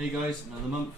Hey guys, another month,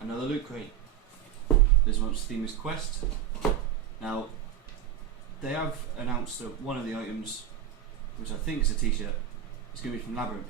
another loot crate. This month's theme is Quest. Now, they have announced that one of the items, which I think is a t-shirt, is going to be from Labyrinth.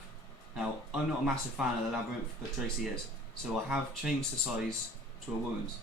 Now, I'm not a massive fan of the Labyrinth, but Tracy is, so I have changed the size to a woman's.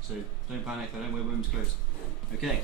So don't panic, I don't wear women's clothes. Okay,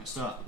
let's start.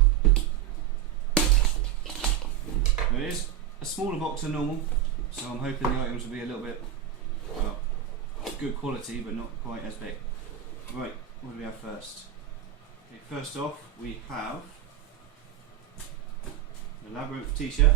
Now, it is a smaller box than normal, so I'm hoping the items will be a little bit, well, good quality, but not quite as big. Right, what do we have first? Okay, first off, we have the Labyrinth t-shirt,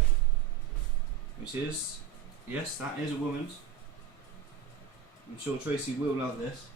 which is, yes, that is a woman's. I'm sure Tracy will love this.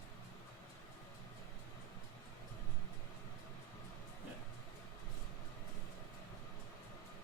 Yeah.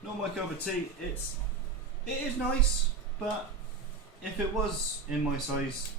Not my cup of tea. It is nice, but if it was in my size,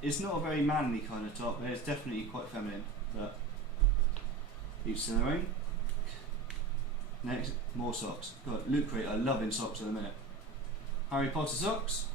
it's not a very manly kind of top, but it's definitely quite feminine, but each to their own. Next, more socks. God, Loot Crate are loving socks at the minute. Harry Potter socks.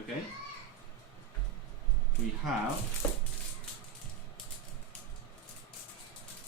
Okay. We have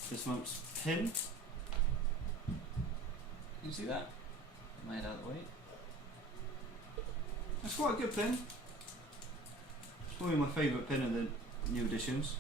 this month's pin. Can you see that? Made out of the way. That's quite a good pin. It's probably my favourite pin of the new editions.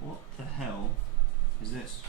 What the hell is this?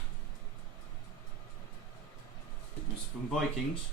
It's from Vikings.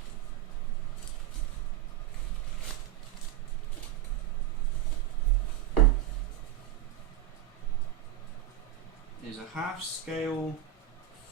It's a half-scale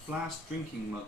flask drinking mug.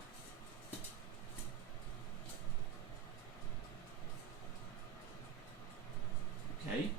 Okay.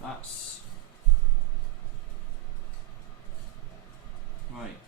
That's right.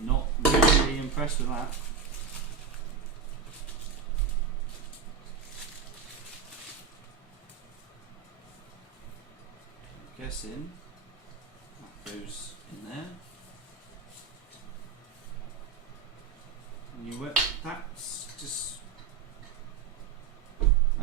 Not really impressed with that. I'm guessing that goes in there. And you wet. That's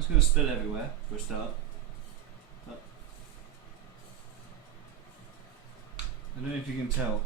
going to spill everywhere for a start. But I don't know if you can tell.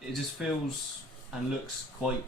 It just feels and looks quite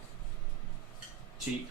cheap.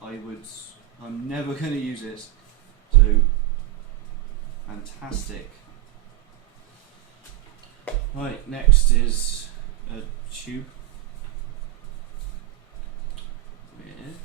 I'm never going to use this. So fantastic. Right, next is a tube with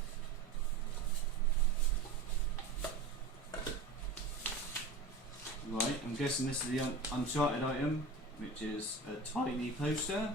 right, I'm guessing this is the Uncharted item, which is a tiny poster.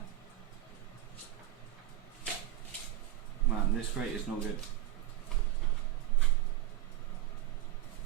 Man, this crate is not good.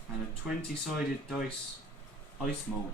And a 20-sided dice ice mould.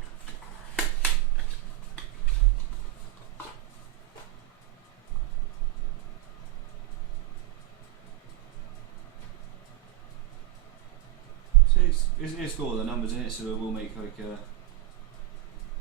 So it's got all the numbers in it, so it will make like a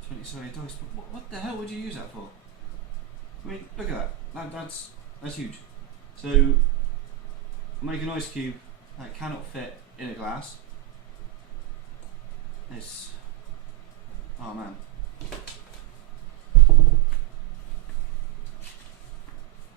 20-sided dice. But what the hell would you use that for? I mean, look at that. That's huge. So make an ice cube that cannot fit in a glass. It's, oh man.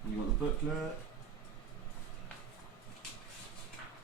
And you got the booklet,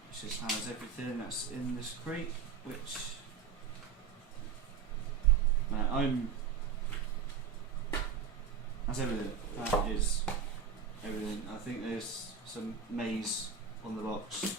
which just has everything that's in this crate, which, man, that's everything. That is everything. I think there's some maze on the box.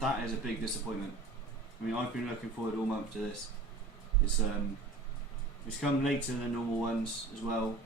That is a big disappointment. I mean, I've been looking forward all month to this. It's come later than normal ones as well.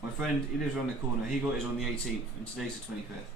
My friend, he lives around the corner, he got his on the 18th and today's the 25th.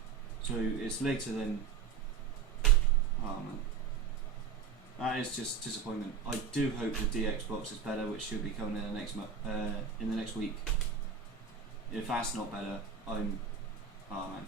So it's later than, oh man. That is just disappointment. I do hope the DX box is better, which should be coming in the next in the next week. If that's not better, oh man.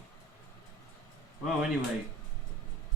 Well, anyway,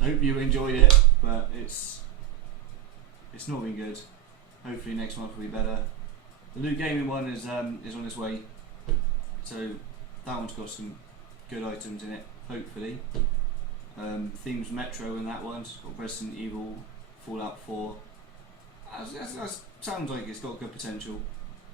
I hope you enjoyed it, but it's not been good. Hopefully next month will be better. The Loot Gaming one is on its way. So that one's got some good items in it, hopefully. Themes Metro in that one's got Resident Evil, Fallout 4. That sounds like it's got good potential,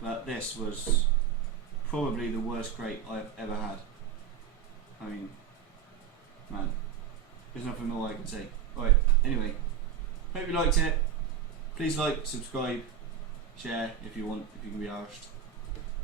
but this was probably the worst crate I've ever had. I mean, man, there's nothing more I can say. Right, anyway, hope you liked it. Please like, subscribe, share if you want, if you can be arsed.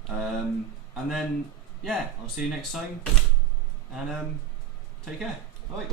And then, yeah, I'll see you next time, and take care. Bye.